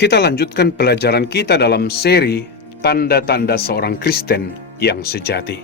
Kita lanjutkan pelajaran kita dalam seri Tanda-tanda seorang Kristen yang sejati.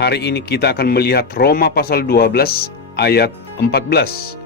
Hari ini kita akan melihat Roma pasal 12 ayat 14.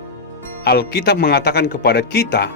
Alkitab mengatakan kepada kita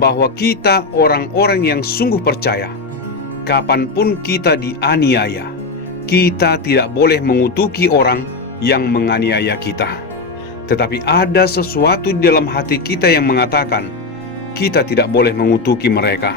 bahwa kita orang-orang yang sungguh percaya. Kapanpun kita dianiaya, kita tidak boleh mengutuki orang yang menganiaya kita. Tetapi ada sesuatu di dalam hati kita yang mengatakan, kita tidak boleh mengutuki mereka.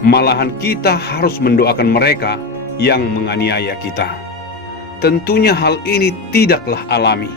Malahan kita harus mendoakan mereka yang menganiaya kita. Tentunya hal ini tidaklah alami.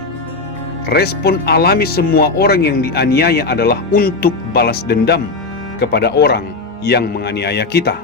Respon alami semua orang yang dianiaya adalah untuk balas dendam kepada orang yang menganiaya kita.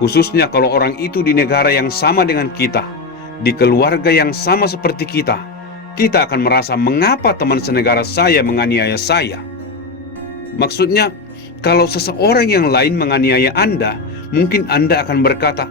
Khususnya kalau orang itu di negara yang sama dengan kita, di keluarga yang sama seperti kita akan merasa mengapa teman senegara saya menganiaya saya. Maksudnya, kalau seseorang yang lain menganiaya Anda, mungkin Anda akan berkata,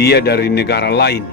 dia dari negara lain,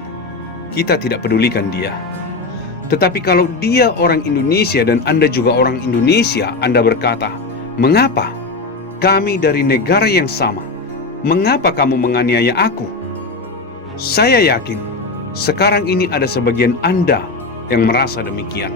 kita tidak pedulikan dia. Tetapi kalau dia orang Indonesia dan Anda juga orang Indonesia, Anda berkata, mengapa? Kami dari negara yang sama. Mengapa kamu menganiaya aku? Saya yakin, sekarang ini ada sebagian Anda yang merasa demikian.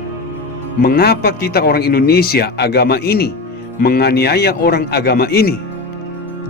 Mengapa kita orang Indonesia agama ini menganiaya orang agama ini?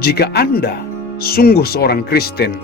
Jika Anda sungguh seorang Kristen,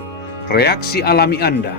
reaksi alami Anda,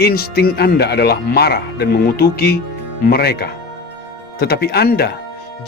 insting Anda adalah marah dan mengutuki mereka. Tetapi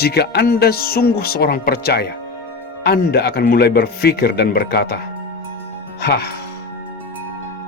jika Anda sungguh seorang percaya, Anda akan mulai berpikir dan berkata,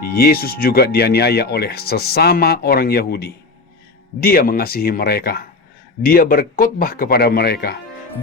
Yesus juga dianiaya oleh sesama orang Yahudi. Dia mengasihi mereka. Dia berkhotbah kepada mereka.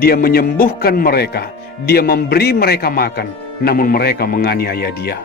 Dia menyembuhkan mereka, dia memberi mereka makan, namun mereka menganiaya dia.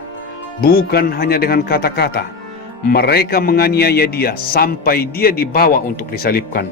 Bukan hanya dengan kata-kata, mereka menganiaya dia sampai dia dibawa untuk disalibkan.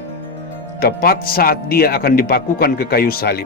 Tepat saat dia akan dipakukan ke kayu salib,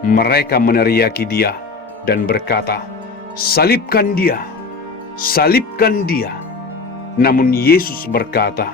mereka meneriaki dia dan berkata, "Salibkan dia, salibkan dia." Namun Yesus berkata,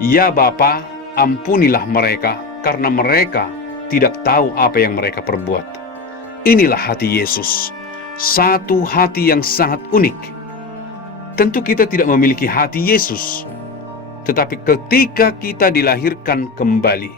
"Ya Bapa, ampunilah mereka, karena mereka tidak tahu apa yang mereka perbuat." Inilah hati Yesus, satu hati yang sangat unik. Tentu kita tidak memiliki hati Yesus, tetapi ketika kita dilahirkan kembali,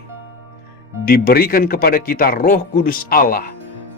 diberikan kepada kita Roh Kudus Allah,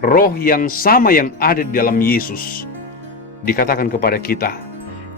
Roh yang sama yang ada di dalam Yesus. Dikatakan kepada kita,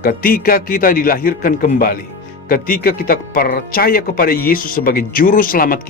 ketika kita dilahirkan kembali, ketika kita percaya kepada Yesus sebagai juru selamat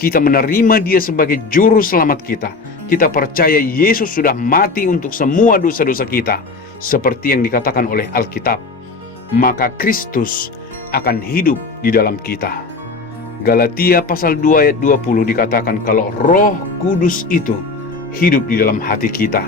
kita menerima dia sebagai juru selamat kita. Kita percaya Yesus sudah mati untuk semua dosa-dosa kita, seperti yang dikatakan oleh Alkitab. Maka Kristus akan hidup di dalam kita. Galatia pasal 2 ayat 20 dikatakan kalau Roh Kudus itu hidup di dalam hati kita.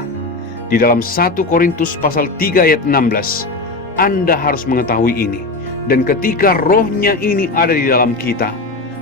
Di dalam 1 Korintus pasal 3 ayat 16, Anda harus mengetahui ini. Dan ketika rohnya ini ada di dalam kita,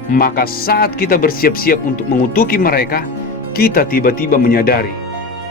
maka saat kita bersiap-siap untuk mengutuki mereka, kita tiba-tiba menyadari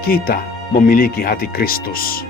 kita memiliki hati Kristus.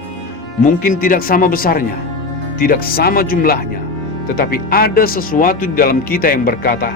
Mungkin tidak sama besarnya, tidak sama jumlahnya, tetapi ada sesuatu di dalam kita yang berkata,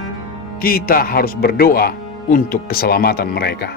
kita harus berdoa untuk keselamatan mereka.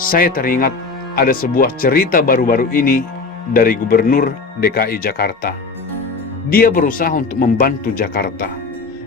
Saya teringat ada sebuah cerita baru-baru ini dari Gubernur DKI Jakarta. Dia berusaha untuk membantu Jakarta.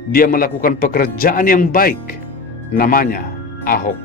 Dia melakukan pekerjaan yang baik, namanya Ahok.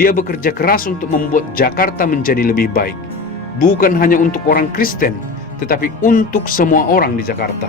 Dia bekerja keras untuk membuat Jakarta menjadi lebih baik, bukan hanya untuk orang Kristen, tetapi untuk semua orang di Jakarta.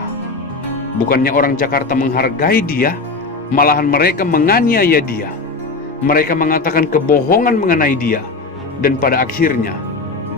Bukannya orang Jakarta menghargai dia, malahan mereka menganiaya dia. Mereka mengatakan kebohongan mengenai dia, dan pada akhirnya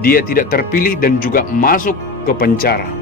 dia tidak terpilih dan juga masuk ke penjara.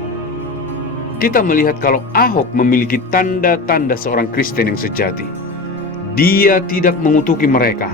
Kita melihat kalau Ahok memiliki tanda-tanda seorang Kristen yang sejati. Dia tidak mengutuki mereka.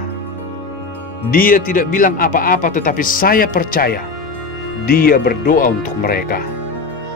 Dia tidak bilang apa-apa, tetapi saya percaya dia berdoa untuk mereka.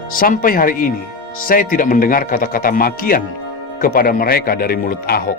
Sampai hari ini, saya tidak mendengar kata-kata makian kepada mereka dari mulut Ahok.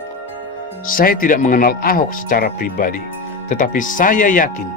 Saya tidak mengenal Ahok secara pribadi, tetapi saya yakin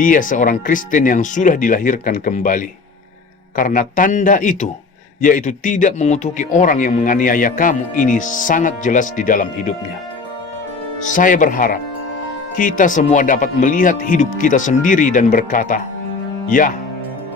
dia seorang Kristen yang sudah dilahirkan kembali. Karena tanda itu, yaitu tidak mengutuki orang yang menganiaya kamu, ini sangat jelas di dalam hidupnya. Saya berharap kita semua dapat melihat hidup kita sendiri dan berkata, "Ya,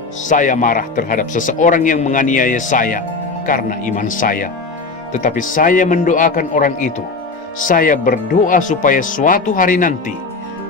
saya marah terhadap seseorang yang menganiaya saya karena iman saya. Tetapi saya mendoakan orang itu. Saya berdoa supaya suatu hari nanti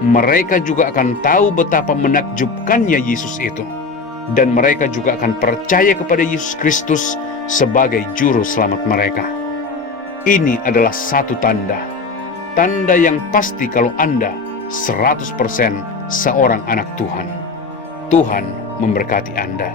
mereka juga akan tahu betapa menakjubkannya Yesus itu. Dan mereka juga akan percaya kepada Yesus Kristus sebagai juru selamat mereka." Ini adalah satu tanda yang pasti kalau Anda 100% seorang anak Tuhan. Tuhan memberkati Anda.